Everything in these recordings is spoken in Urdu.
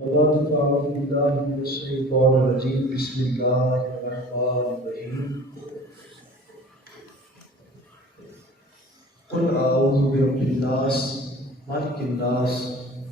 وبعد فأعوذ بالله من الشيطان الرجيم بسم الله الرحمن الرحيم قل أعوذ برب الناس مالك الناس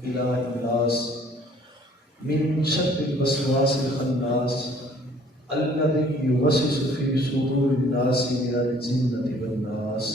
إله الناس من شر الوسواس الخناس الذي يوسوس في صدور الناس من الجنة والناس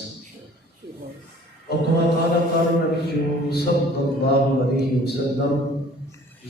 وكما قال النبي صلى الله عليه وسلم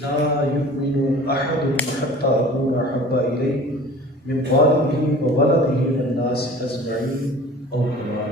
لا يؤمن أحد حتى أكون أحب إليه من والده وولده والناس أجمعين أو كما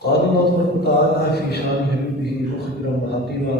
قال الله تعالى في شان حبيبه مخبرا وحكيما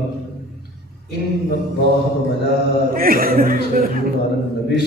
إن الله وملائكته يصلون على النبي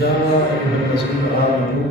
يا أيها الذين آمنوا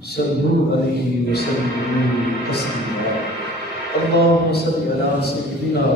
صلوا عليه وسلموا تسليما اللهم صل على سيدنا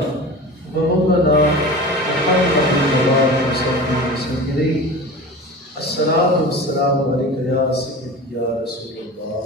ومولانا محمد وسلم إليه الصلاة والسلام عليك يا سيدي يا رسول الله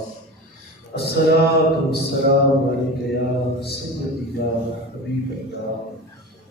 الصلاة والسلام عليك يا سيدي يا حبيب الله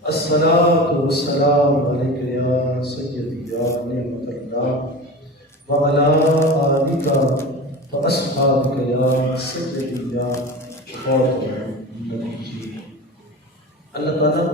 الصلاة والسلام عليك يا سيدي يا نعمة الله وعلى آلك وأصحابك يا سيدي يا خاتم النبيين. اللہ تعالیٰ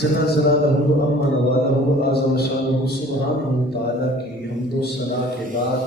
ذرا ذرا لہو اما نوالہ اعظم شانہ سبحانہ تعالیٰ کی حمد و ثنا کے بعد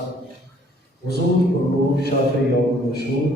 حضور پر شافع یوم نشور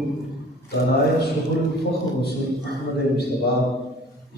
دانائے شکر فخر رسول احمد مصطفیٰ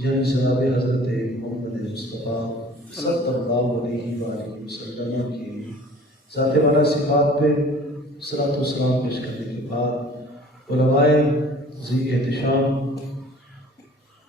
یعنی جناب حضرت محمد مصطفیٰ صلی اللہ علیہ وآلہ وسلم کی ذات والا صفات پہ صلاۃ و سلام پیش کرنے کے بعد علماء ذی احتشام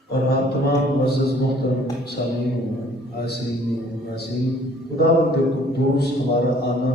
اور آپ تمام معزز محترم سامعین عاصرین ناظرین خدا قدوس ہمارا آنا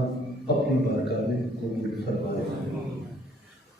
اپنی بارگاہ میں قبول فرمائے.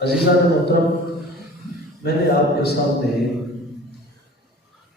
عزیزان محترم، میں نے آپ کے سامنے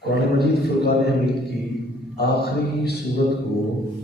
قرآن مجید فرقان حمید کی آخری سورت کو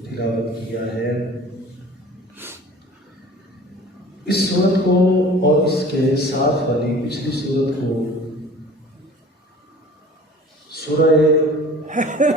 تلاوت کیا ہے. اس سورت کو اور اس کے ساتھ والی پچھلی سورت کو سورہ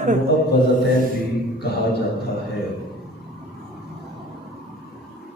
معوذتین بھی کہا جاتا ہے،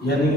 یعنی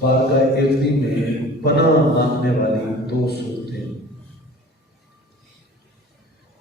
بارگاہ الہی میں پناہ مانگنے والی دو صورتیں.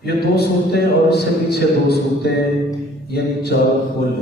یہ دو صورتیں اور اس سے پیچھے دو صورتیں یعنی چاروں کل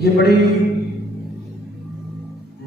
یہ بڑی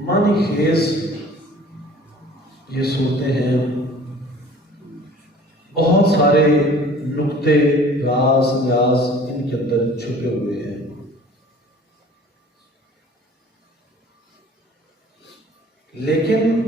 معنی خیز یہ صورتیں ہیں. بہت سارے نقطے راز نیاز ان کے اندر چھپے ہوئے ہیں. لیکن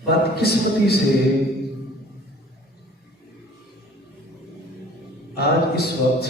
بدقسمتی سے آج اس وقت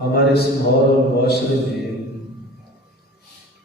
ہمارے اس ماحول اور معاشرے میں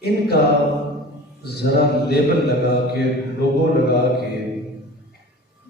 ان کا ذرا لیبل لگا کے لوگو لگا کے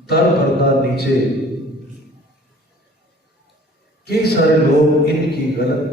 در بردہ نیچے کئی سارے لوگ ان کی غلط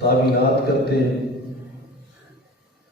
تعویلات کرتے ہیں،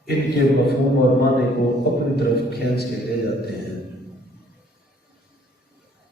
ان کے مفہوم اور معنی کو اپنی طرف کھینچ کے لے جاتے ہیں،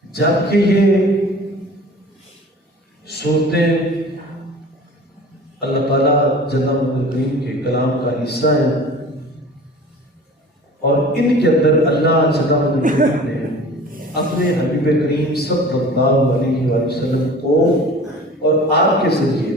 جبکہ یہ صورتیں اللہ تعالیٰ جل کریم کے کلام کا حصہ ہیں اور ان کے اندر اللہ جل نے اپنے حبیب کریم صلی اللہ علیہ وسلم کو اور آپ کے ذریعے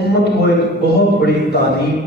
امت کو ایک بہت بڑی تعلیم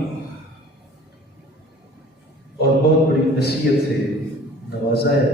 اور بہت بڑی نصیحت سے نوازا ہے.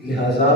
لہذا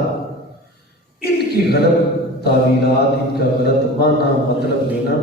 ان کی غلط تعویلات، ان کا غلط معنی مطلب لینا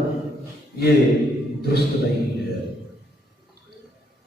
یہ درست نہیں ہے.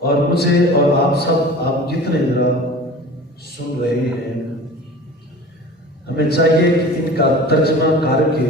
اور مجھے اور آپ جتنے ذرا سن رہے ہیں، ہمیں چاہیے کہ ان کا ترجمہ کر کے،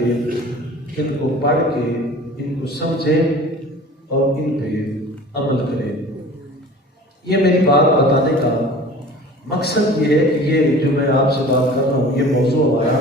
ان کو پڑھ کے، ان کو سمجھیں اور ان پہ عمل کریں. یہ میری بات بتانے کا مقصد یہ ہے کہ یہ جو میں آپ سے بات کر رہا ہوں، یہ موضوع ہمارا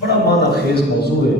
بڑا معنی خیز موضوع ہے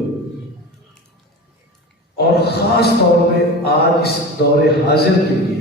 اور خاص طور پہ آج اس دور حاضر کے لیے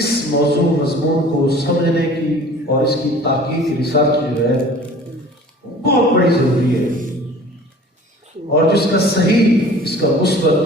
اس موضوع مضمون کو سمجھنے کی اور اس کی تحقیق ریسرچ جو ہے بہت بڑی ضروری ہے، اور جس کا صحیح، اس کا مثبت،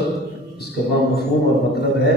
اس کا مفہوم اور مطلب ہے،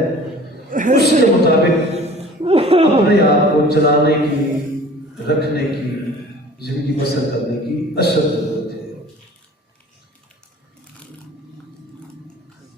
اس کے مطابق اپنے آپ کو چلانے کی، رکھنے کی، زندگی بسر کرنے کی اشد ضرورت ہے۔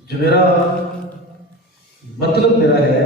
جو میرا مطلب ہے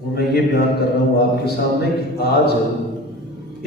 وہ میں یہ بیان کر رہا ہوں آپ کے سامنے کہ آج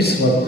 اس وقت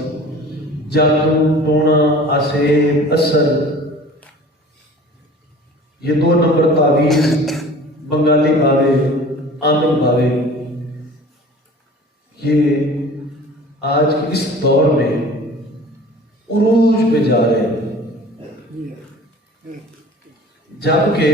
جادو، ٹونا، آسیب، اثر، یہ 2 نمبر تعویذ، بنگالی باوے، آمن باوے، یہ آج کے اس دور میں عروج پہ جا رہے ہیں، جبکہ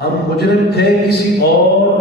ہم مجرم تھے کسی اور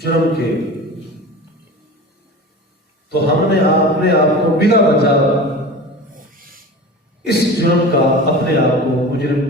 جرم کے، تو ہم نے اپنے آپ کو بلا وجہ اس جرم کا اپنے آپ کو مجرم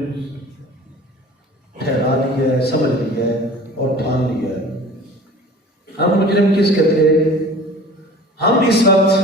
ٹھہرا دیا ہے، سمجھ لیا ہے اور ٹھان لیا ہے۔ ہم مجرم کس کے تھے؟ ہم اس وقت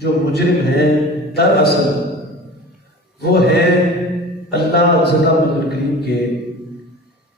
جو مجرم ہیں دراصل وہ ہے اللہ عزت کریم کے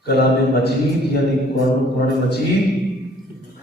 کلام مجید، یعنی قرآن مجید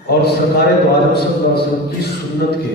اور سرکار دو عالم صلی اللہ علیہ وسلم کی سنت کے،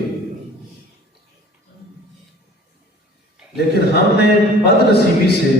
لیکن ہم نے بد نصیبی سے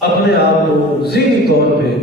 اپنے آپ کو ذہنی طور پہ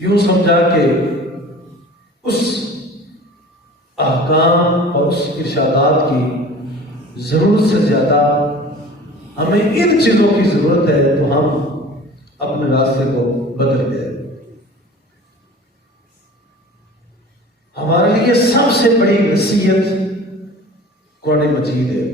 یوں سمجھا کہ اس احکام اور اس ارشادات کی ضرورت سے زیادہ ہمیں ان چیزوں کی ضرورت ہے، تو ہم اپنے راستے کو بدل گئے۔ ہمارے لیے سب سے بڑی نصیحت قرآن مجید ہے،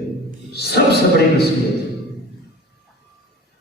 سب سے بڑی نصیحت،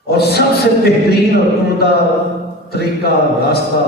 اور سب سے بہترین اور عمدہ طریقہ، راستہ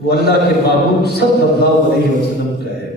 وہ اللہ کے محبوب صلی اللہ علیہ وسلم کا ہے۔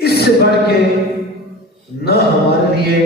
اس سے بڑھ کے نہ ہمارے لیے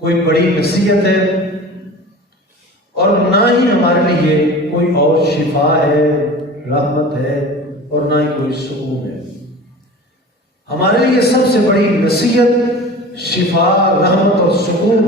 کوئی بڑی نصیحت ہے، اور نہ ہی ہمارے لیے کوئی اور شفا ہے، رحمت ہے، اور نہ ہی کوئی سکون ہے۔ ہمارے لیے سب سے بڑی نصیحت، شفا، رحمت اور سکون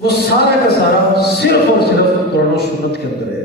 وہ سارا کا سارا صرف اور صرف قرآن و سنت کے اندر ہے۔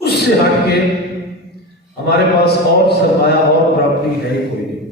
اس سے ہٹ کے ہمارے پاس اور سرمایہ اور پراپرٹی ہے کوئی نہیں۔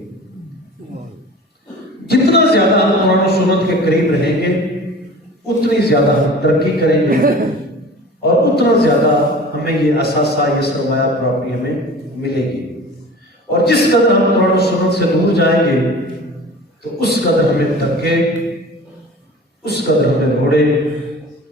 جتنا زیادہ ہم قرآن و سنت کے قریب رہیں گے اتنی زیادہ ہم ترقی کریں گے، اور اتنا زیادہ ہمیں یہ اثاثہ، یہ سرمایہ پراپرٹی ہمیں ملے گی۔ اور جس قدر ہم قرآن و سنت سے دور جائیں گے تو اس قدر ہمیں دھکے، اس قدر ہمیں روڑے،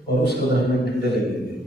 اور اس قدر ہمیں ڈنڈے لگیں گے۔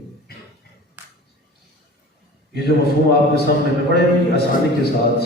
یہ جو مفہوم آپ کے سامنے میں بڑے ہی آسانی کے ساتھ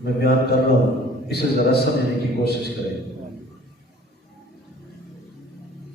میں بیان کر رہا ہوں، اسے ذرا سمجھنے کی کوشش کریں۔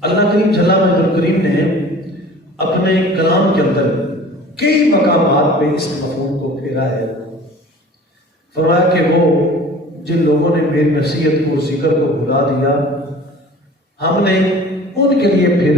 اللہ کریم جل مجدہ کریم نے اپنے کلام کے اندر کئی مقامات پہ اس مفہوم کو پھیرا ہے۔ فرمایا کہ وہ جن لوگوں نے میری نصیحت کو، ذکر کو بھلا دیا، ہم نے ان کے لیے پھر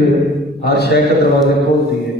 ہر شے کے دروازے کھول دیے۔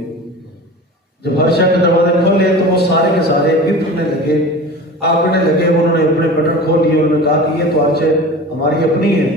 جب ہر شے کے دروازے کھولے تو وہ سارے کے سارے گرنے لگے، آگنے لگے، انہوں نے اپنے بٹن کھول لیے، انہوں نے کہا کہ یہ تو ہر شے ہماری اپنی ہے،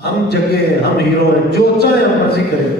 ہم جگہ، ہم ہیرو ہیں، جو چاہے ہم مرضی کریں۔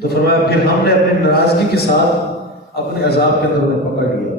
تو فرمایا پھر ہم نے اپنی ناراضگی کے ساتھ اپنے عذاب کے اندر انہیں پکڑ لیا،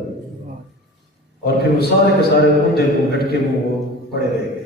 اور پھر وہ سارے کے سارے اندھے کو گھٹ کے وہ پڑے رہ گئے۔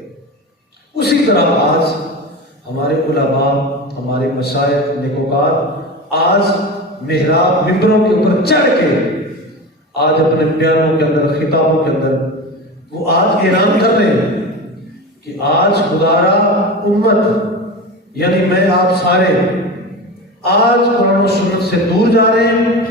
اسی طرح آج ہمارے علماء، ہمارے مشائخ، نیکوکار آج محراب، ممبروں کے اوپر چڑھ کے آج اپنے بیانوں کے اندر، خطابوں کے اندر وہ آج اعلان کر رہے ہیں کہ آج خدارا امت، یعنی میں آپ سارے آج قرآن و سنت سے دور جا رہے ہیں۔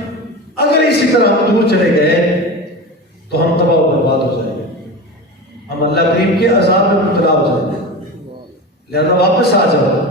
اگر اسی طرح ہم دور چلے گئے تو ہم تباہ و برباد ہو جائیں گے، ہم اللہ کریم کے عذاب میں مبتلا ہو جائیں گے، لہذا واپس آ جاؤ۔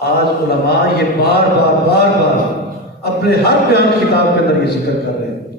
آج علماء یہ بار بار اپنے ہر بیان خطاب کے اندر یہ ذکر کر رہے ہیں،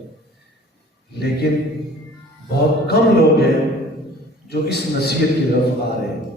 لیکن بہت کم لوگ ہیں جو اس نصیحت کی طرف آ رہے ہیں۔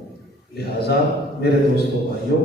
لہذا میرے دوستوں، بھائیوں،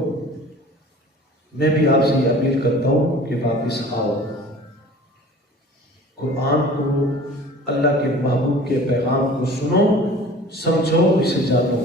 میں بھی آپ سے یہ اپیل کرتا ہوں کہ واپس آؤ، قرآن کو، اللہ کے محبوب کے پیغام کو سنو، سمجھو، اسے جانو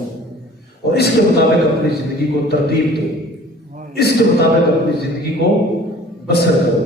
اور اس کے مطابق اپنی زندگی کو ترتیب دو، اس کے مطابق اپنی زندگی کو بسر کرو۔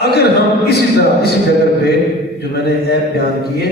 اگر ہم اسی طرح اسی جگہ پہ جو میں نے ایپ بیان کیے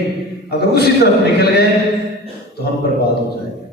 اگر اسی طرف نکل گئے تو ہم برباد ہو جائیں گے۔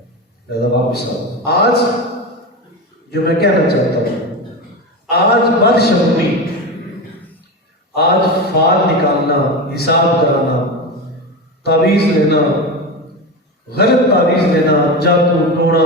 لہذا واپس آؤ۔ آج جو میں کہنا چاہتا ہوں، آج بدشگونی، آج فال نکالنا، حساب کرانا، تعویذ لینا، غلط تعویذ لینا، جادو ٹونا،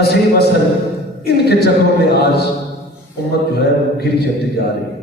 عصیب اثر، ان کے چکروں میں آج امت جو ہے وہ گر چلتی جا رہی ہے۔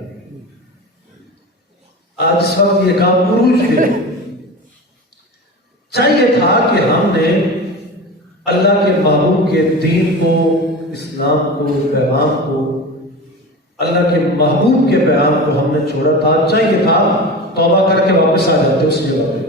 آج اس وقت یہ کام عروج پہ چاہیے تھا کہ ہم نے اللہ کے محبوب کے دین کو، اسلام کو، پیغام کو، اللہ کے محبوب کے پیغام کو ہم نے چھوڑا تھا، چاہیے تھا توبہ کر کے واپس آ جاتے اس جگہ پہ،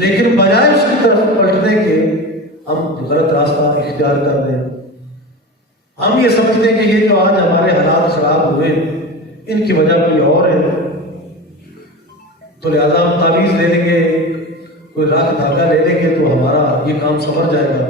لیکن بجائے اس کی طرف پلٹنے کے ہم غلط راستہ اختیار کر رہے ہیں۔ ہم یہ سمجھتے ہیں کہ یہ جو آج ہمارے حالات خراب ہوئے ان کی وجہ کوئی اور ہے، تو لہذا ہم تعویذ لے لیں گے، کوئی راکھ دھاگا لے لیں گے تو ہمارا یہ کام سنور جائے گا۔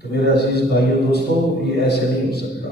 تو میرے عزیز بھائیوں دوستوں، یہ ایسے نہیں ہو سکتا۔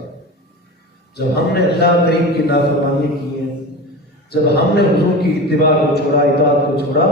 جب ہم نے اللہ کریم کی نافرمانی کی ہے، جب ہم نے حضور کی اتباع کو چھوڑا، اطاعت کو چھوڑا،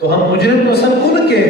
تو ہم مجرم تو سب ان کے،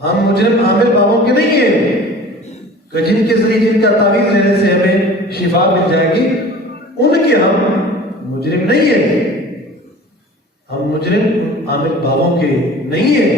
ہم مجرم عامل بابوں کے نہیں ہیں کہ جن کے ذریعے جن کا تعویذ لینے سے ہمیں شفا مل جائے گی، ان کے ہم مجرم نہیں ہیں۔ ہم مجرم عامل بابوں کے نہیں ہیں،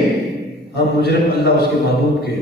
ہم مجرم اللہ اس کے محبوب کے۔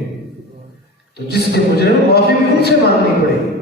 تو جس کے مجرم، معافی بھی ان سے مانگنی پڑے گی،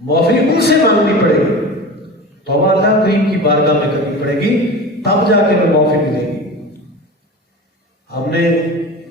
معافی ان سے مانگنی پڑے گی، توبہ اللہ کریم کی بارگاہ میں کرنی پڑے گی، تب جا کے ہمیں معافی ملے گی۔ ہم نے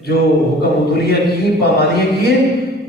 جو حکم عدولیاں کی، پامالیاں کی،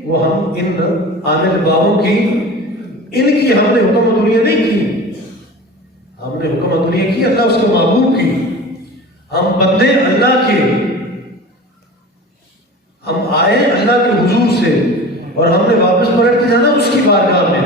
وہ ہم ان عامل بابوں کی، ان کی ہم نے حکم عدولیاں نہیں کی، ہم نے حکم عدولیاں کی اللہ اس کے محبوب کی۔ ہم بندے اللہ کے، ہم آئے اللہ کے حضور سے اور ہم نے واپس پلٹ کے جانا اس کی بارگاہ میں،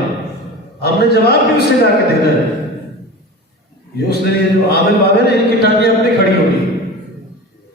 ہم نے جواب بھی اس سے لا کے دینا ہے۔ یہ اس نے جو عامل بابے نے ان کی ٹانگیں اپنی کھڑی ہوگی،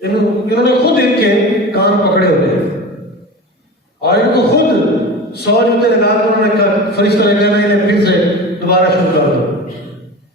انہوں نے خود ان کے کان پکڑے ہوئے اور ان کو خود 100 جوتے لگا کر انہوں نے کہا فرشتہ نے کہنا انہیں پھر سے دوبارہ شروع کر دو۔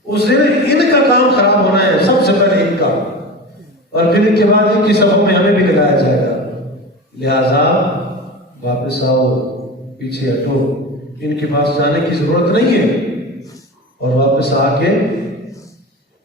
اس دن ان کا کام خراب ہونا ہے سب سے پہلے ان کا، اور پھر ان کے بعد ان کی صفوں میں ہمیں بھی لگایا جائے گا۔ لہذا واپس آؤ، پیچھے ہٹو، ان کے پاس جانے کی ضرورت نہیں ہے، اور واپس آ کے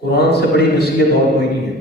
قرآن سے بڑی نصیحت اور کوئی نہیں ہے،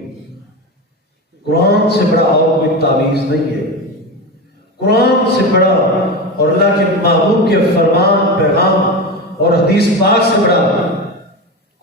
قرآن سے بڑا اور کوئی تعویذ نہیں ہے، قرآن سے بڑا اور اللہ کے محبوب کے فرمان، پیغام اور حدیث پاک سے بڑا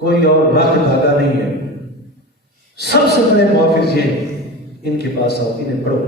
کوئی اور راکھ دھاگا نہیں ہے۔ سب سے بڑے محافظ یہ، ان کے پاس آؤ، انہیں پڑھو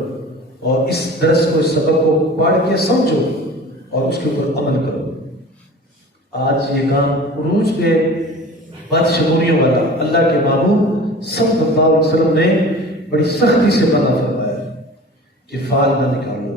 اور اس درس کو، اس سبق کو پڑھ کے سمجھو اور اس کے اوپر عمل کرو۔ آج یہ کام عروج پہ بدشگونیوں والا اللہ کے محبوب صلی اللہ علیہ وسلم نے بڑی سختی سے منع فرمایا کہ فال نہ نکالو،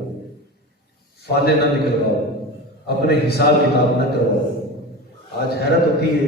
فالے نہ نکلواؤ، اپنے حساب کتاب نہ کرواؤ۔ آج حیرت ہوتی ہے،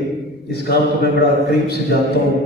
اس کام کو میں بڑا قریب سے جانتا ہوں،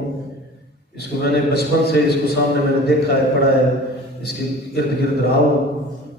اس کو میں نے بچپن سے اس کو سامنے میں نے دیکھا ہے، پڑھا ہے، اس کے ارد گرد رہا ہوں،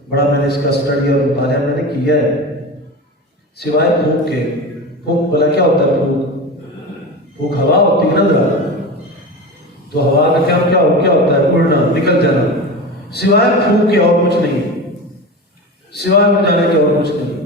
بڑا میں نے اس کا اسٹڈی اور مطالعہ میں نے کیا ہے۔ سوائے پھونک کے، پھونک بلا کیا ہوتا ہے؟ پھونک ہوا ہوتی ہے نا ذرا، تو ہوا کا کیا ہوتا ہے؟ اڑنا، نکل جانا، سوائے پھونک کے اور کچھ نہیں، سوائے اڑ جانے کے اور کچھ نہیں۔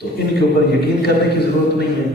تو ان کے اوپر یقین کرنے کی ضرورت نہیں ہے،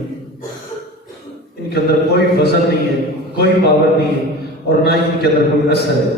ان کے اندر کوئی وزن نہیں ہے، کوئی پاور نہیں ہے، اور نہ ہی ان کے اندر کوئی اثر ہے۔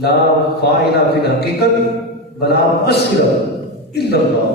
لا فاعل فی الحقیقت بلا مؤثر الا اللہ،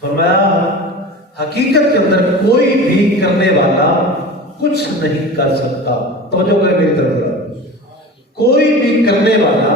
فرمایا حقیقت کے اندر کوئی بھی کرنے والا کچھ نہیں کر سکتا۔ توجہ کریں میری طرف، کوئی بھی کرنے والا،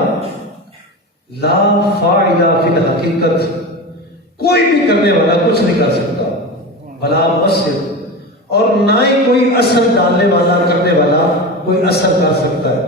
لا فاعل فی الحقیقت، کوئی بھی کرنے والا کچھ نہیں کر سکتا، بلا مؤثر، اور نہ ہی کوئی اثر ڈالنے والا، کرنے والا کوئی اثر کر سکتا ہے،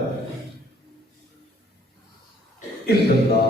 الا اللہ،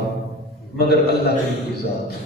مگر اللہ کی ذات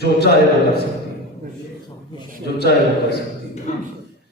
جو چاہے وہ کر سکتی ہے۔ جو چاہے وہ کر سکتی ہے۔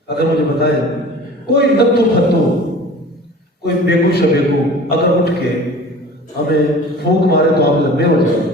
اگر مجھے بتائے کوئی نتو پھتو، کوئی بیگو شبیگو اگر اٹھ کے ہمیں پھونک مارے تو ہم لمبے ہو جائیں،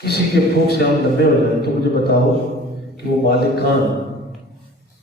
کسی کے پھونک سے ہم لمبے ہو جائیں، تو مجھے بتاؤ کہ وہ مالک کہاں،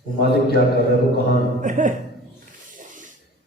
وہ مالک کیا کر رہا ہے، وہ کہاں؟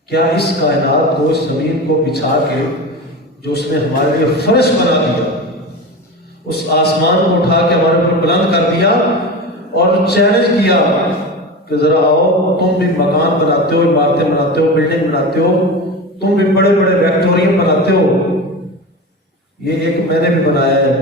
کیا اس کائنات کو، اس زمین کو بچھا کے جو اس نے ہمارے لیے فرش بنا دیا، اس آسمان کو اٹھا کے ہمارے اوپر بلند کر دیا اور چیلنج کیا کہ ذرا آؤ، تم بھی مکان بناتے ہو، عمارتیں بناتے ہو، بلڈنگ بناتے ہو، تم بھی بڑے بڑے ویکٹوریم بناتے ہو، یہ ایک میں نے بھی بنایا ہے،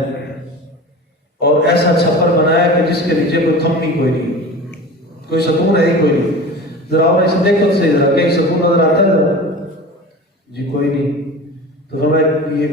اور ایسا چھپر بنایا کہ جس کے نیچے کوئی تھمبی کوئی نہیں، کوئی ستون ہے ہی کوئی نہیں۔ ذرا اور ایسے دیکھو صحیح، ذرا کہیں ستون نظر آتا ہے ذرا؟ جی کوئی نہیں۔ تو ہمیں یہ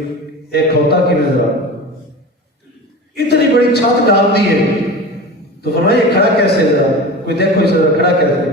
ایک ہوتا کی نظر آ، اتنی بڑی چھت ڈال دی ہے، تو فرمایا یہ کھڑا کیسے؟ ذرا کوئی دیکھو اسے، ذرا کھڑا کیسے؟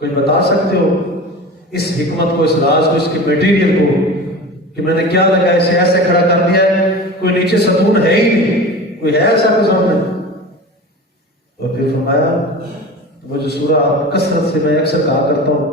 کوئی بتا سکتے ہو اس حکمت کو، اس راز کو، اس کے میٹیریل کو کہ میں نے کیا لگا اسے ایسے کھڑا کر دیا ہے؟ کوئی نیچے ستون ہے ہی نہیں، کوئی ہے ایسا کوئی سامنے؟ اور پھر فرمایا، وہ جو سورہ کثرت سے میں اکثر کہا کرتا ہوں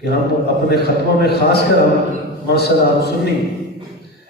کہ ہم اپنے ختموں میں خاص کر ہم ماشاء اللہ ہم سنی،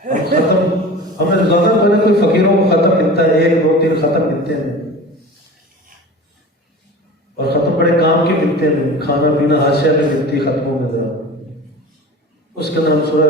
ہم ختم، ہمیں غزل میں کوئی فقیروں کو ختم ملتا ہے، 1 2 3 ختم ملتے ہیں، اور ختم بڑے کام کے ملتے ہیں، کھانا پینا ہر شے میں ملتی ختموں میں، ذرا اس کے اندر ہم سورہ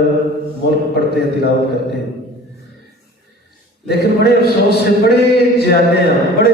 ملک پڑھتے ہیں، تلاوت کرتے ہیں، لیکن بڑے افسوس سے بڑے جانے ہیں، بڑے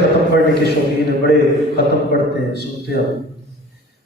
ختم پڑھنے کے شوقین ہیں، بڑے ختم پڑھتے ہیں، سنتے ہیں،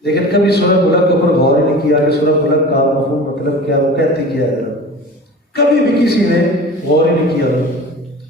لیکن کبھی سورہ ملک کے اوپر غور ہی نہیں کیا کہ سورہ ملک کا مفہوم مطلب کیا، وہ کہتی کیا ہے، کبھی بھی کسی نے غور ہی نہیں کیا،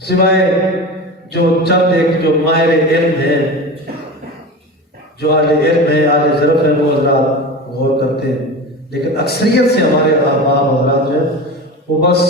سوائے جو چند ایک جو ماہر علم ہیں، جو اہل علم ہے، اہل ظرف ہے، وہ حضرات غور کرتے ہیں، لیکن اکثریت سے ہمارے آباء حضرات جو ہیں وہ بس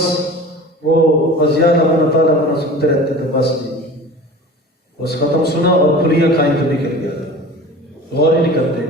یا اللہ تعالیٰ اپنا سنتے رہتے تھے، بس ختم سنا اور پھلیاں کھائیں تو نکل گیا، غور ہی نہیں کرتے۔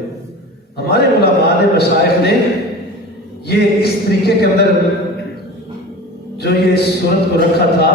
ہمارے علماء نے، مشائخ نے یہ اس طریقے کے اندر جو یہ صورت کو رکھا تھا،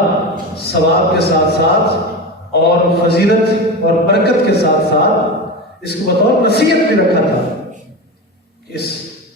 ثواب کے ساتھ ساتھ اور فضیلت اور برکت کے ساتھ ساتھ اس کو بطور نصیحت بھی رکھا تھا کہ اس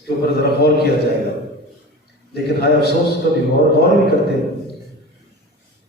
کے اوپر ذرا غور کیا جائے گا، لیکن ہائے افسوس کبھی غور نہیں کرتے۔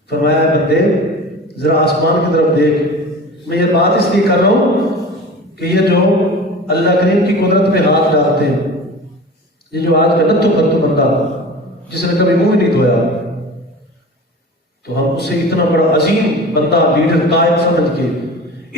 فرمایا بندے ذرا آسمان کی طرف دیکھ، میں یہ بات اس لیے کر رہا ہوں کہ یہ جو اللہ کریم کی قدرت میں ہاتھ ڈالتے ہیں، یہ جو آج کا نتو پتو بندہ جس نے کبھی منہ نہیں دھویا، تو ہم اسے اتنا بڑا عظیم بندہ، لیڈر، قائد سمجھ کے،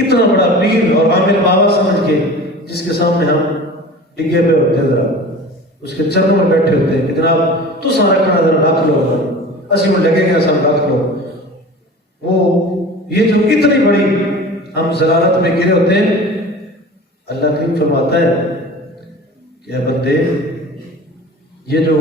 اتنا بڑا پیر اور عامل بابا سمجھ کے، جس کے سامنے ہم ڈگے پہ ہوتے، ذرا اس کے چرنوں میں بیٹھے ہوتے ہیں کہ جناب تو سارا کھڑا ذرا رکھ لو، اسی میں لگے گا سب رکھ لو، وہ یہ جو اتنی بڑی ہم ضلالت میں گرے ہوتے ہیں، اللہ کریم فرماتا ہے کہ اے بندے، یہ جو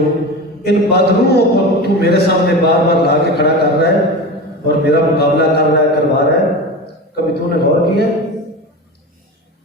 ان بادروؤں کو تو میرے سامنے بار بار لا کے کھڑا کر رہا ہے اور میرا مقابلہ کر رہا ہے، کروا رہا ہے، کبھی تو نے غور کیا؟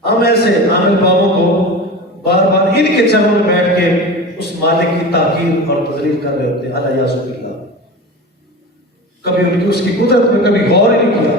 ہم ایسے عامل بابوں کو بار بار ان کے چرنوں میں بیٹھ کے اس مالک کی تحقیر اور تذلیل کر رہے ہوتے ہیں، اللہ یعص باللہ، کبھی ان کی اس کی قدرت میں کبھی غور ہی نہیں کیا،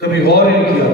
کبھی غور ہی نہیں کیا۔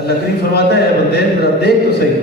اللہ کریم فرماتا ہے اے بندے ذرا دیکھ تو صحیح،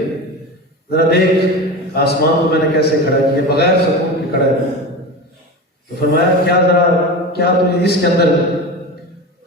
ذرا دیکھ آسمان کو میں نے کیسے کھڑا کیا، بغیر سکون کے کھڑا ہے۔ تو فرمایا کیا تجھے اس کے اندر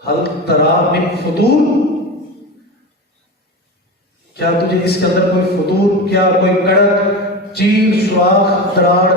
حل ترا من فطور، کیا تجھے اس کے اندر کوئی فطور، کیا کوئی کڑک، چیر، سوراخ، دراڑ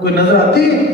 کوئی نظر آتی ہے؟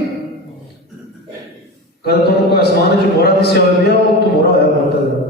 کل تم کو آسمان جو مورا دسیا ہو گیا وہ تو مورا ہوا بولتا تھا،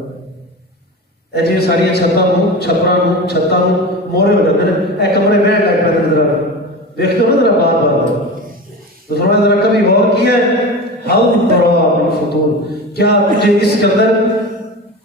اے جی ساری چھتاں نوں، چھپراں نوں، چھتاں نوں مورے ہو جاتے ہیں، اے کمرے میں لگ پہ نظر آ دیکھتے ہو نا ذرا بار بار۔ تو فرمایا ذرا کبھی غور کیا ہے حل ترا من فطور، کیا تجھے اس کے اندر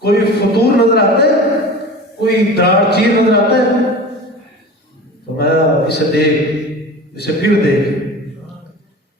کوئی فطور نظر آتا ہے، کوئی دراڑ چیر نظر آتا ہے؟ فرمایا اسے دیکھ، اسے پھر دیکھ،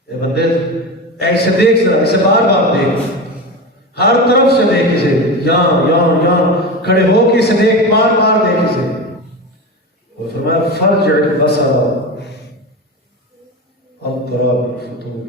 اے بندے ایسے دیکھ، ذرا اسے بار بار دیکھ، ہر طرف سے دیکھ اسے، یہاں کھڑے ہو کے اسے دیکھ، بار بار دیکھ اسے۔ اور فرمایا فرجع البصر اب ترا من فطور،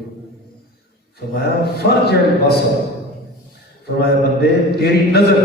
فرمایا فرجع البصر، فرمایا بندے تیری نظر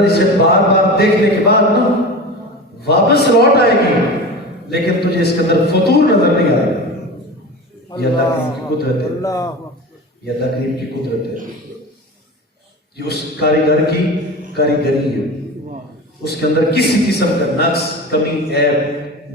اسے بار بار دیکھنے کے بعد نا واپس لوٹ آئے گی، لیکن تجھے اس کے اندر فطور نظر نہیں آئے گا۔ یہ اللہ کریم کی قدرت ہے، یہ اللہ کریم کی قدرت ہے، یہ اس کاریگر کی کاریگری ہے، اس کے اندر کسی قسم کا نقص کمی عیب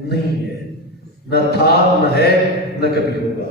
نہیں ہے، نہ تھا نہ ہے نہ کبھی ہوگا۔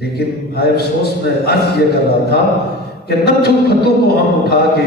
لیکن ہائے افسوس میں عرض یہ کر رہا تھا کہ نتھو پھتو کو ہم اٹھا کے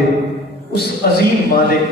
اس عظیم مالک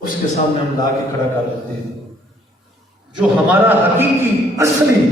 اس کے سامنے ہم لا کے کھڑا کر دیتے ہیں، جو ہمارا حقیقی اصلی،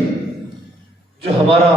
جو ہمارا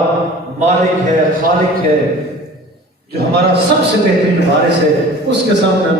مالک ہے، خالق ہے، جو ہمارا سب سے بہترین وارث ہے، اس کے سامنے ہم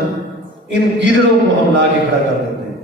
ان گیدڑوں کو ہم لا کے کھڑا کر دیتے ہیں۔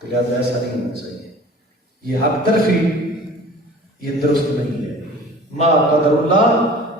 تو لہٰذا ایسا نہیں ہونا چاہیے، یہ حق طرفی یہ درست نہیں ہے۔ ما قدر اللہ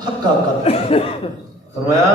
حق کا قدر، فرمایا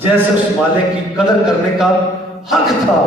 جیسے اس مالک کی قدر کرنے کا حق تھا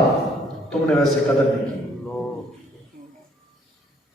تم نے ویسے قدر نہیں کی،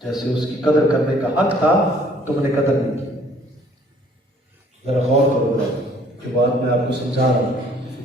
جیسے اس کی قدر کرنے کا حق تھا تم نے قدر نہیں کی۔ ذرا غور کرو کہ بات میں آپ کو سمجھا رہا ہوں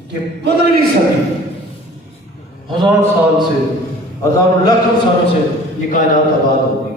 کہ 15ویں صدی، ہزار سال سے، ہزاروں لاکھوں سالوں سے یہ کائنات آباد ہو گئی۔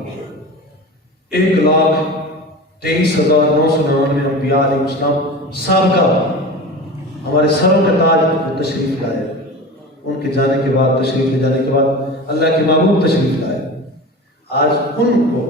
1,23,999 انبیاء علیہ السلام سابقہ ہمارے سروں کے تاج کو تشریف لائے، ان کے جانے کے بعد، تشریف لے جانے کے بعد اللہ کے محبوب تشریف لائے۔ آج ان کو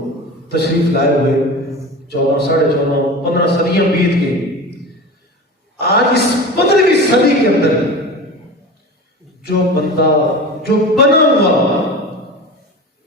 تشریف لائے ہوئے 14 ساڑھے 14 15 صدیاں بیت گئی۔ آج اس 15ویں صدی کے اندر جو بندہ، جو بنا ہوا،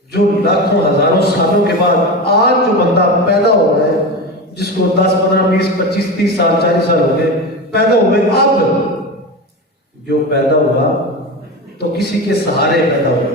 جو لاکھوں ہزاروں سالوں کے بعد آج جو بندہ پیدا ہو رہا ہے، جس کو 10 15 20 25 30 سال 40 سال ہو گئے پیدا ہوئے، اب جو پیدا ہوا تو کسی کے سہارے پیدا ہوا،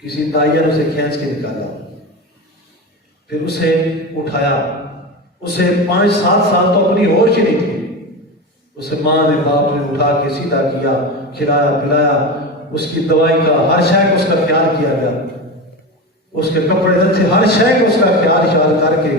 کسی دائیا نے اسے کھینچ کے نکالا، پھر اسے اٹھایا، اسے 5-7 سال تو اپنی ہوش ہی نہیں تھی، اسے ماں نے باپ نے اٹھا کے سیدھا کیا، کھلایا پلایا، اس کی دوائی کا ہر شے کو اس کا خیال کیا گیا، اس کے کپڑے لتے ہر شے کو اس کا خیال کر کے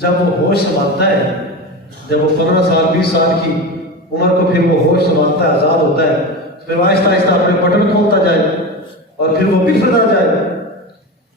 جب وہ ہوش سنبھالتا ہے، جب وہ 15 سال 20 سال کی عمر کو پھر وہ ہوش سنبھالتا ہے، آزاد ہوتا ہے، پھر آہستہ آہستہ اپنے بٹن کھولتا جائے اور پھر وہ بکھرتا جائے،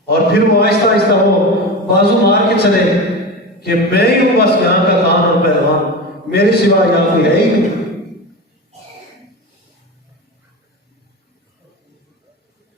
اور پھر وہ آہستہ آہستہ وہ بازو مار کے چلے کہ میں ہی ہوں بس یہاں کا خان اور پہلوان، میرے سوا یہاں کوئی ہے ہی نہیں۔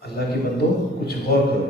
اللہ کی بندو کچھ غور کرو،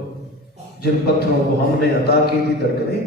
جن پتھروں کو ہم نے عطا کی تھی دھڑکنیں،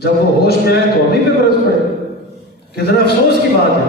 جب وہ ہوش میں آئے تو ہمیں پہ برس پڑے، کتنا افسوس کی بات ہے۔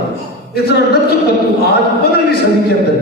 اتنا نتھو پھتو آج 15ویں صدی کے اندر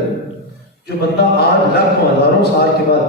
جو بندہ آج لاکھوں ہزاروں سال کے بعد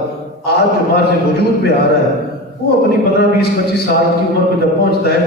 آج جو ہمارے وجود پہ آ رہا ہے، وہ اپنی 15 20 25 سال کی عمر کو جب پہنچتا ہے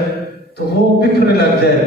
تو وہ بکھرنے لگ جائے،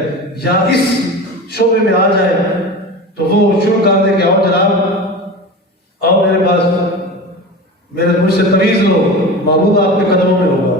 یا اس شعبے میں آ جائے تو وہ شروع کر دے کہ آؤ جناب، آؤ میرے پاس، مجھ سے تعویذ لو، محبوب آپ کے قدموں میں ہوگا،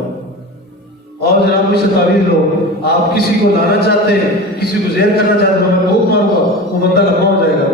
اور جناب مجھ سے تعویذ لو، آپ کسی کو لانا چاہتے ہیں، کسی کو زیر کرنا چاہتے ہیں، میں بھوک ماروں گا، وہ بندہ لمحہ ہو جائے گا۔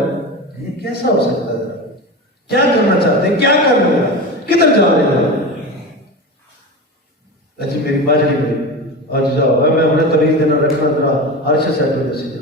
یہ کیسا ہو سکتا ہے؟ کیا کرنا چاہتے ہیں؟ کیا کر رہے ہیں؟ کدھر جا رہے ہیں؟ جی میری باجری میں آج جاؤ، میں انہیں تعویذ دینا رکھنا ذرا عرش سیٹ ہو جیسے جا،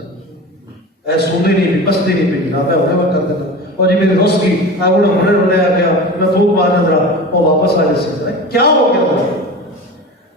اے سوندی نہیں بھی بستی نہیں پی جناب، میں انہیں وہ کر دیتا، اور جی میری روس کی انہیں رونے آ گیا، میں بھوک مارنا ذرا وہ واپس آ جیسے، کیا ہو گیا تھا؟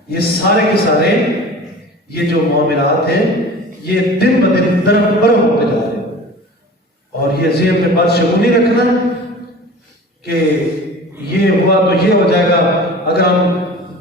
یہ سارے کے سارے یہ جو معاملات ہیں یہ دن بدن درم برم ہوتے جا رہے ہیں، اور یہ ذہن میں بات شگونی رکھنا کہ یہ ہوا تو یہ ہو جائے گا، اگر ہم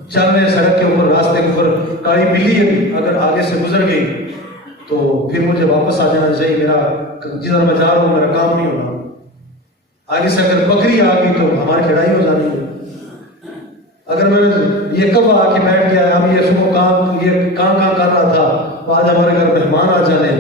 چل رہے سڑک کے اوپر، راستے کے اوپر کالی بلی اگر آگے سے گزر گئی تو پھر مجھے واپس آ جانا چاہیے، میرا جدھر میں جا رہا ہوں میرا کام نہیں ہونا، آگے سے اگر بکری آ گئی تو ہماری لڑائی ہو جانی ہے، اگر میں نے یہ کب آ کے بیٹھ گیا، ہم یہ صبح کام کر رہا تھا، آج ہمارے گھر مہمان آ جانے،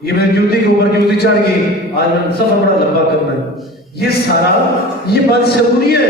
یہ میری جوتی کے اوپر جوتی چڑھ گئی، آج میں سفر بڑا لمبا کرنا ہے، یہ سارا یہ بدشگونی ہے،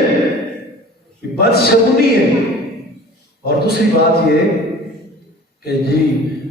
یہ بدشگونی ہے۔ اور دوسری بات یہ کہ جی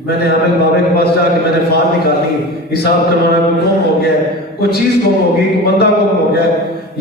میں نے عامل بابے کے پاس جا کے میں نے فائل نکالی، حساب کروانا، کوئی گم ہو گیا ہے، کوئی چیز گم ہوگی، کوئی بندہ گم ہو گیا ہے،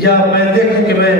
یا میں دیکھوں کہ میں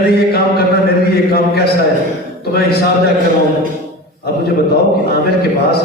نے یہ کام کرنا، میرے لیے یہ کام کیسا ہے تو میں حساب جا کراؤں۔ اب مجھے بتاؤ کہ عامل کے پاس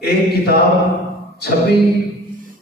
ایک کتاب چھپی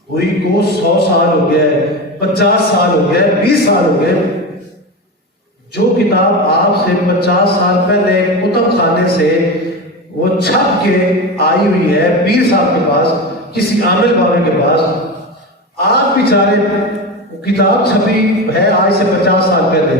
ہوئی کو 100 سال ہو گئے، 50 سال ہو گئے، 20 سال ہو گئے. جو کتاب آپ سے 50 سال پہلے کتب خانے سے وہ چھپ کے آئی ہوئی ہے پیر صاحب کے پاس، کسی عامل بابے کے پاس، آپ بیچارے کتاب چھپی ہے آج سے 50 سال پہلے،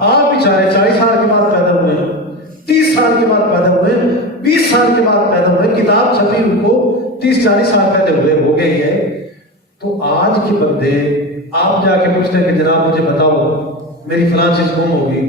آپ بیچارے 40 سال کے بعد پیدا ہوئے ہیں، 30 سال کے بعد پیدا ہوئے ہیں، 20 سال کے بعد پیدا ہوئے، کتاب چھپی ان کو 30-40 سال پہلے ہوئے ہو گئی ہے. تو آج کے بندے آپ جا کے پوچھتے ہیں کہ جناب مجھے بتاؤ میری فلاں چیز گم ہوگی،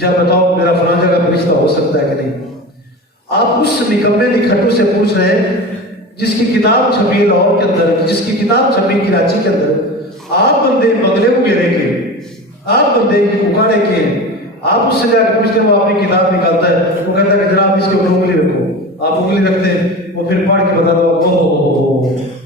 یا بتاؤ میرا فلاں جگہ پہ رشتہ ہو سکتا ہے کہ نہیں. آپ اس نکمے نکھٹو سے پوچھ رہے ہیں جس کی کتاب چھپی لاہور کے اندر، جس کی کتاب چھپی کراچی کے اندر. آپ بندے بنگلے کو گھیرے کے، آپ بندے اکاڑے کے، آپ اس سے جا کے پوچھتے ہیں، وہ اپنی کتاب نکالتا ہے، وہ کہتا ہے کہ جناب اس کے اوپر انگلی رکھو. آپ انگلی رکھتے ہیں، وہ پھر پڑھ کے بتا دو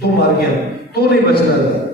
تو مار گیا، تو نہیں بچنا تھا،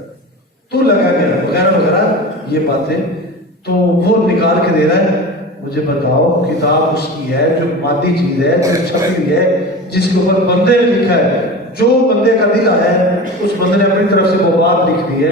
تو لگا گیا، وغیرہ وغیرہ یہ باتیں. تو وہ نکال کے دے رہا ہے. مجھے بتاؤ کتاب اس کی ہے جو مادی چیز ہے، جو چھپی ہوئی ہے، جس کے اوپر بندے نے لکھا ہے، جو بندے کا دل آیا ہے اس بندے نے اپنی طرف سے وہ بات لکھ دی ہے.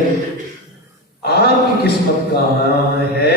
آپ کی قسمت کہاں ہے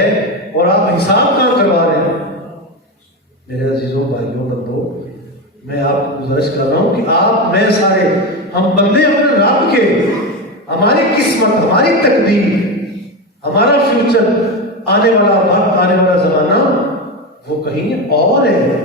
اور آپ حساب کہاں کروا رہے ہیں؟ میرے عزیزوں بھائیوں بندوں، میں آپ کو گزارش کر رہا ہوں کہ آپ میں سارے ہم بندے اپنے رب کے، ہماری قسمت، ہماری تقدیر، ہمارا فیوچر، آنے والا وقت، آنے والا زمانہ وہ کہیں اور ہے،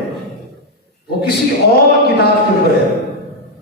وہ کسی اور کتاب کے اوپر ہے.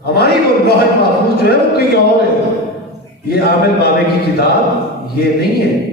ہماری وہ لوح محفوظ جو ہے وہ کہیں اور ہے. یہ عامل بابے کی کتاب یہ نہیں ہے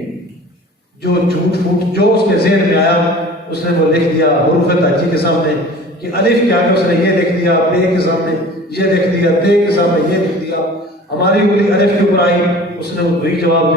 جو جھوٹ پھوٹ جو اس کے ذہن میں آیا اس نے وہ لکھ دیا حروف تہجی کے سامنے کہ الف کیا ہے، اس نے یہ لکھ دیا، بے کے سامنے یہ لکھ دیا، تے کے سامنے یہ لکھ دیا. ہماری انگلی الف کے اوپر آئی، اس نے وہی جواب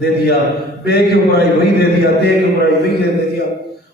دے دیا، بے کے اوپر آئی وہی دے دیا، تے کے اوپر آئی وہی دے دیا.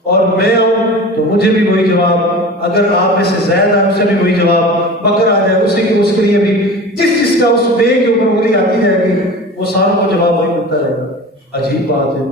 اور میں آؤں تو مجھے بھی وہی جواب، اگر آپ میں سے زید آئے اسے بھی وہی جواب، بکر آ جائے اسی کے اس کے لیے بھی جس کا اس بے کے اوپر انگلی آتی رہے گی وہ ساروں کو جواب وہی ملتا رہے گا. عجیب بات ہے.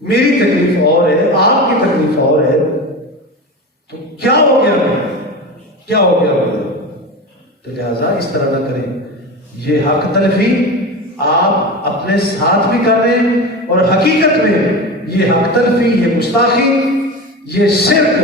میری تکلیف اور ہے، آپ کی تکلیف اور ہے. تو کیا ہو گیا، کیا ہو گیا؟ تو لہٰذا اس طرح نہ کریں. یہ حق تلفی آپ اپنے ساتھ بھی کر رہے ہیں، اور حقیقت میں یہ حق تلفی، یہ گستاخی، یہ شرک،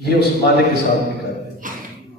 یہ اس مالک کے ساتھ بھی کر رہے ہیں.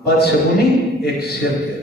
بدشگونی ایک شرک ہے.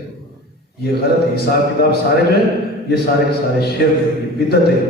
یہ غلط حساب کتاب سارے جو ہیں یہ سارے کے سارے شرک ہے، یہ بدعت ہے.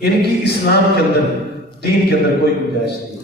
ان کی اسلام کے اندر، دین کے اندر کوئی گنجائش نہیں.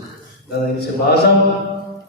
لہٰذا ان سے باز آؤ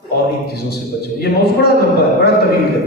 اور ان چیزوں سے بچو. یہ موضوع بڑا لمبا ہے، بڑا طویل ہے،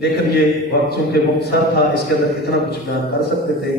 لیکن یہ وقت چونکہ مختصر تھا اس کے اندر اتنا کچھ بیان کر سکتے تھے.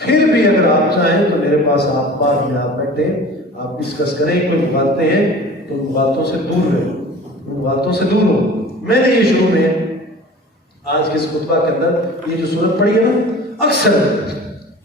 پھر بھی اگر آپ چاہیں تو میرے پاس آپ بعد میں آپ بیٹھیں، آپ ڈسکس کریں. کوئی باتیں ہیں تو ان باتوں سے دور رہیں، ان باتوں سے دور ہو. میں نے یہ شروع میں آج کے اس خطبہ کے اندر یہ جو صورت پڑھی ہے نا، اکثر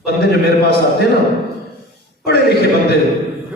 بندے جو میرے پاس آتے ہیں نا، پڑھے لکھے بندے،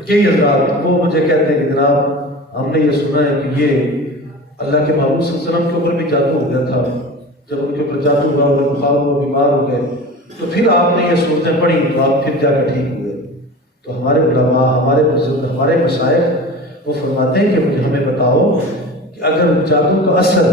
یہی حضرات، وہ مجھے کہتے ہیں کہ جناب ہم نے یہ سنا ہے کہ یہ اللہ کے محبوب صلی اللہ علیہ وسلم کے اوپر بھی جادو ہو گیا تھا. جب ان کے اوپر جادو ہوا، وہ بخار ہوا، بیمار ہو گئے، تو پھر آپ نے یہ صورتیں پڑھی تو آپ پھر جا کر ٹھیک ہوئے. تو ہمارے علماء، ہمارے بزرگ، ہمارے مشائخ وہ فرماتے ہیں کہ مجھے ہمیں بتاؤ کہ اگر جادو کا اثر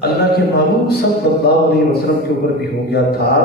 اللہ کے محبوب صلی اللہ علیہ وسلم کے اوپر بھی ہو گیا تھا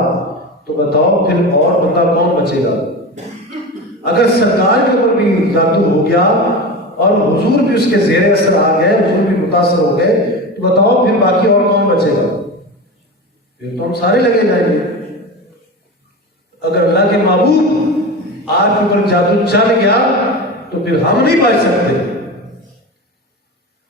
تو بتاؤ پھر اور بندہ کون بچے گا؟ اگر سرکار کے اوپر بھی جادو ہو گیا اور حضور بھی اس کے زیر اثر آ گئے، حضور بھی متاثر ہو گئے، تو بتاؤ پھر باقی اور کون بچے گا؟ پھر تو ہم سارے لگے جائیں گے. اگر اللہ کے محبوب آپ کے اوپر جادو چل گیا تو پھر ہم نہیں بچ سکتے.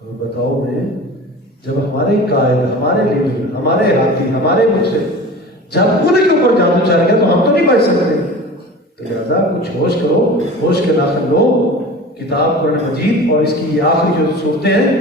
بتاؤ میں جب ہمارے قائد، ہمارے لیڈر، ہمارے ہاتھی، ہمارے مشرک جب ان کے اوپر جادو چل گیا تو ہم تو نہیں بچ سکتے. تو لہٰذا کچھ ہوش کرو، ہوش کے داخل لو. کتاب قرآن مجید اور اس کی یہ آخری جو صورتیں ہیں،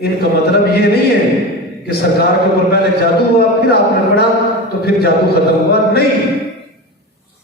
ان کا مطلب یہ نہیں ہے کہ سرکار کے اوپر پہلے جادو ہوا پھر آپ نے پڑھا تو پھر جادو ختم ہوا. نہیں،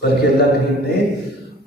بلکہ اللہ کریم نے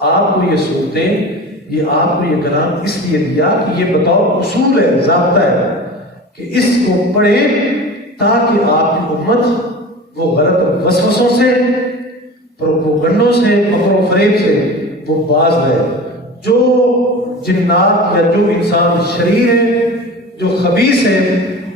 آپ کو یہ صورتیں، یہ آپ کو یہ کلام اس لیے دیا کہ یہ بتاؤ اصول ہے، ضابطہ ہے کہ اس کو پڑھیں تاکہ آپ کی امت وہ غلط وسوسوں سے، پروپیگنڈوں سے، مکر و فریب سے وہ باز رہے. جو جنات یا جو انسان شریر ہے، جو خبیث ہے،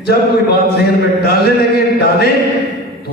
جب کوئی بات ذہن میں ڈالنے لگے ڈالیں تو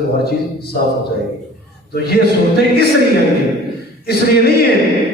سے وہ ہر چیز صاف ہو جائے گی۔ تو یہ صورتیں اس لیے ہیں، اس لیے نہیں ہے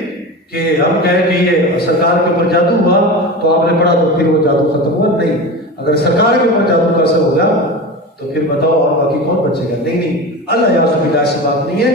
کہ ہم کہیں کہ یہ سرکار کے اوپر جادو ہوا تو آپ نے پڑھا تو پھر وہ جادو ختم ہوا، نہیں۔ اگر سرکار کے اوپر جادو کا اثر ہو گیا تو پھر بتاؤ اور باقی کون بچے گا؟ نہیں، اللہ یعوذ باللہ ایسی بات نہیں ہے۔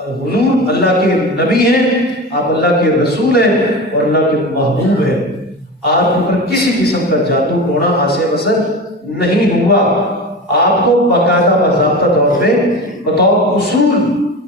حضور اللہ کے نبی ہیں، آپ اللہ کے رسول ہیں اور اللہ کے محبوب ہیں، آپ کے اوپر کسی قسم کا جادو ٹونا آسے وصل نہیں ہوا۔ آپ کو باقاعدہ باضابطہ طور پہ بطور اصول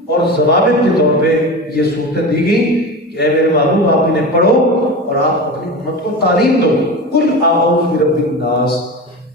اور ضوابط کے طور پہ یہ صورتیں دی گئی کہ اے میرے محبوب آپ انہیں پڑھو اور آپ اپنی امت کو تعلیم دو۔ قل اعوذ برب الناس،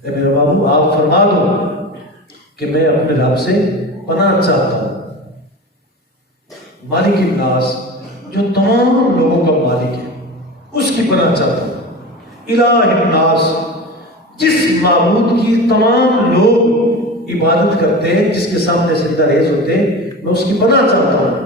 اے میرے محبوب آپ فرما دو کہ میں اپنے رب سے پناہ چاہتا ہوں، مالک الناس جو تمام لوگوں کا مالک ہے اس کی پناہ چاہتا ہوں، الہ الناس جس معبود کی تمام لوگ عبادت کرتے ہیں، جس کے سامنے سجدہ ریز ہوتے ہیں، میں اس کی پناہ چاہتا ہوں۔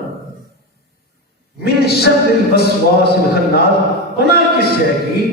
من شر الوسواس الخناس، پناہ کس شے کی؟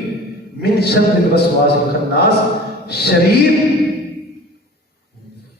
من شر الوسواس الخناس، شریر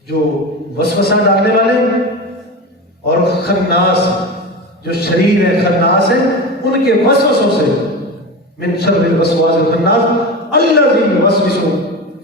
جو وسوسہ ڈالنے والے، اور خناس جو شریر ہے، خناس ہے، ان کے وسوسوں سے۔ من شر الوسواس الخناس الذی یوسوس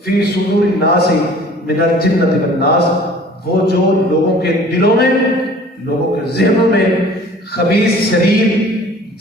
فی صدور الناس من الجنۃ والناس، وہ جو لوگوں کے دلوں میں، لوگوں کے ذہنوں میں خبیث شریر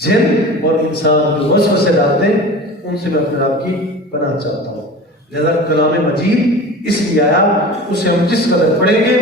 جن اور انسان جو وسوسے ڈالتے ہیں، ان سے میں اپنے رب کی پناہ چاہتا ہوں۔ لہذا کلام مجید اس لیے آیا، اسے ہم جس قدر پڑھیں گے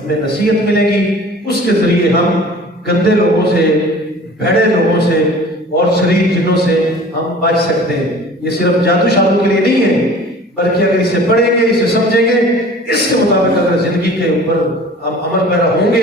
ہمیں نصیحت ملے گی، اس کے ذریعے ہم گندے لوگوں سے، بھیڑے لوگوں سے اور شریر جنوں سے ہم بچ سکتے ہیں۔ یہ صرف جادو شادو کے لیے نہیں ہے، بلکہ اگر اسے پڑھیں گے، اسے سمجھیں گے، اس کے مطابق اگر زندگی کے اوپر ہم عمل پیرا ہوں گے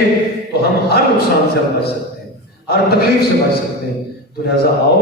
تو ہم ہر نقصان سے ہم بچ سکتے ہیں، ہر تکلیف سے بچ سکتے ہیں۔ تو لہٰذا آؤ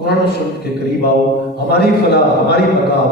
قرآن و سنت کے قریب آؤ، ہماری فلاح، ہماری بقا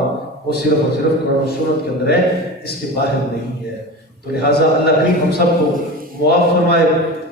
وہ صرف اور صرف قرآن و سنت کے اندر ہے، اس کے باہر نہیں ہے۔ تو لہٰذا اللہ کریم ہم سب کو معاف فرمائے،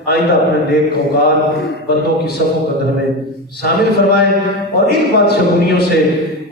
آئندہ اپنے نیک اوقات بندوں کی صفوں کے اندر ہمیں شامل فرمائے، اور ان بادشاہیوں سے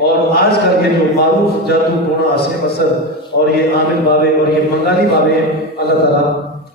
اور آج کل یہ جو معروف جادو ٹونا آسے مسر اور یہ عامل بابے اور یہ بنگالی بابے ہیں، اللہ تعالیٰ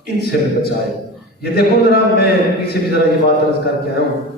ان سے بھی بچائے۔ یہ دیکھو ذرا، میں پیچھے بھی ذرا یہ بات عرض کر کے آیا ہوں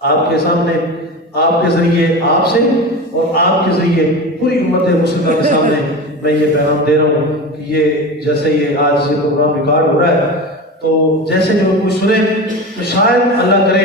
آپ کے سامنے، آپ کے ذریعے آپ سے اور آپ کے ذریعے پوری امت مسلمہ کے سامنے میں یہ پیغام دے رہا ہوں کہ یہ جیسے یہ آج یہ پروگرام ریکارڈ ہو رہا ہے، تو جیسے جو کوئی سنے تو شاید اللہ کرے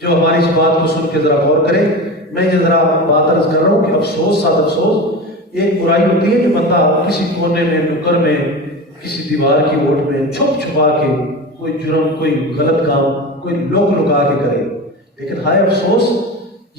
جو ہماری اس بات کو سن کے ذرا غور کرے۔ میں یہ ذرا بات عرض کر رہا ہوں کہ افسوس، ساتھ افسوس، ایک برائی ہوتی ہے کہ بندہ کسی کونے میں، نکر میں، کسی دیوار کی اوٹ میں چھپ چھپا کے کوئی جرم، کوئی غلط کام، کوئی لوک لکا کے کرے، لیکن ہائے افسوس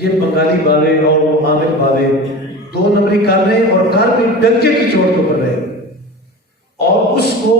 یہ بنگالی بابے اور عامل بابے دو نمبری کر رہے ہیں، اور کر بھی ڈنکے کی چوٹ کے اوپر رہے، اور اس کو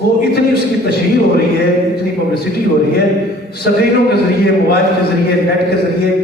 وہ اتنی اس کی تشہیر ہو رہی ہے، اتنی پبلسٹی ہو رہی ہے، اسکرینوں کے ذریعے، موبائل کے ذریعے، نیٹ کے ذریعے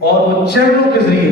اور وہ چینلوں کے ذریعے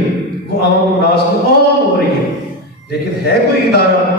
وہ عوام الناس کو عام ہو رہی ہے۔ لیکن ہے کوئی ادارہ،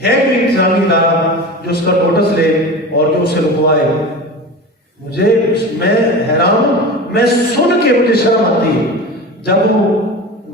ہے کوئی انتظامی ادارہ جو اس کا نوٹس لے اور جو اسے رکوائے؟ میں حیران ہوں، میں سن کے مجھے شرم آتی ہے جب وہ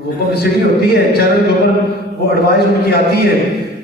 پبلسٹی ہوتی ہے چینل کے اوپر، وہ ایڈوائز ان کی آتی ہے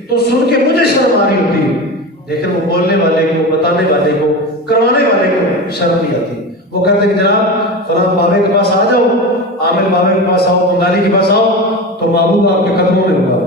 تو سن کے مجھے شرم آ رہی ہوتی ہے، لیکن وہ بولنے والے کو، بتانے والے کو، کروانے والے کو شرم نہیں آتی۔ وہ کہتے ہیں کہ جناب فلاں بابے کے پاس آ جاؤ، عامل بابے کے پاس آؤ، بنگالی کے پاس آؤ تو محبوب آپ کے قدموں میں ہوگا۔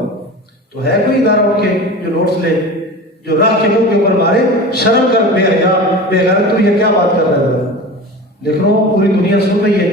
تو ہے کوئی ادارہ اٹھ کے جو نوٹس لے، جو راہ کے منہ کے اوپر مارے، شرم کر، بے حیا، بے غیرت، تو یہ کیا بات کر رہے ہیں؟ لیکن وہ پوری دنیا سن رہی ہے،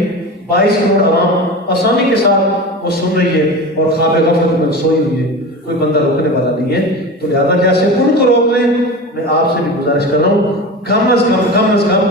22 کروڑ عوام آسانی کے ساتھ وہ سن رہی ہے اور خواب غفلت میں سوئی ہوئی ہے، کوئی بندہ روکنے والا نہیں ہے۔ تو لہٰذا جیسے ان کو روک لیں، میں آپ سے بھی گزارش کر رہا ہوں، کم از کم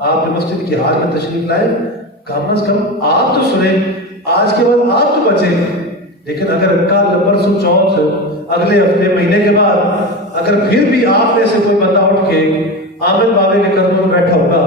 آپ نے مسجد کی حال میں تشریف لائے، کم از کم آپ تو سنیں، آج کے بعد آپ تو بچیں، لیکن اگر کل پرسوں چوتھ اگلے ہفتے، مہینے کے بعد اگر پھر بھی آپ میں سے کوئی بندہ اٹھ کے عامل بابے کے قدموں میں بیٹھا ہوگا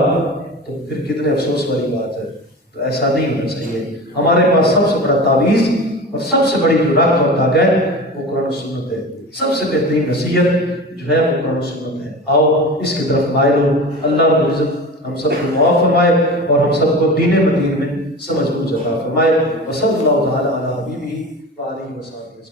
تو پھر کتنے افسوس والی بات ہے۔ تو ایسا نہیں ہونا چاہیے۔ ہمارے پاس سب سے بڑا تعویذ اور سب سے بڑی جو رکھ اور دھاگا ہے وہ قرآن و سنت ہے، سب سے بہترین نصیحت جو ہے وہ قرآن و سنت ہے۔ آؤ اس کی طرف مائل ہو، اللہ رب العزت ہم سب کو معاف فرمائے اور ہم سب کو دین مدین میں سمجھ بوجھ عطا فرمائے۔ وصلی اللہ تعالی علی حبیبہ وآلہ وصحبہ۔